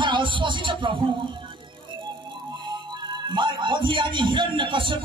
भार श्वसित प्रभु मार अधियानी हिरण्य कश्यप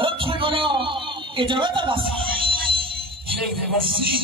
रक्षा कर ए जगतवासी हे देवर्षि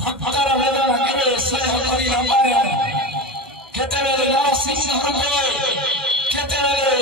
भक्तर वेदना केवे सह करि न पाए केतेबेले नरसिंह रूपे केतेबेले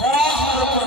वराह रूपे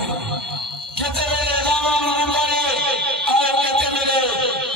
केतेबेले राम रूपे और केतेबेले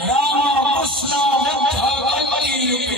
राम कृष्ण बुद्ध कल्की रूपे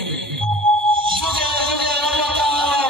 जुगे जुगे अवतार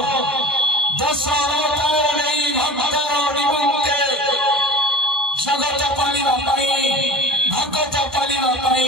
दश अवतार नहीं भक्तर निमंते जगत पालिबा पाई भगत पालिबा पाई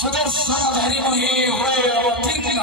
सुदर्शन धरि मही हुए अवतीर्ण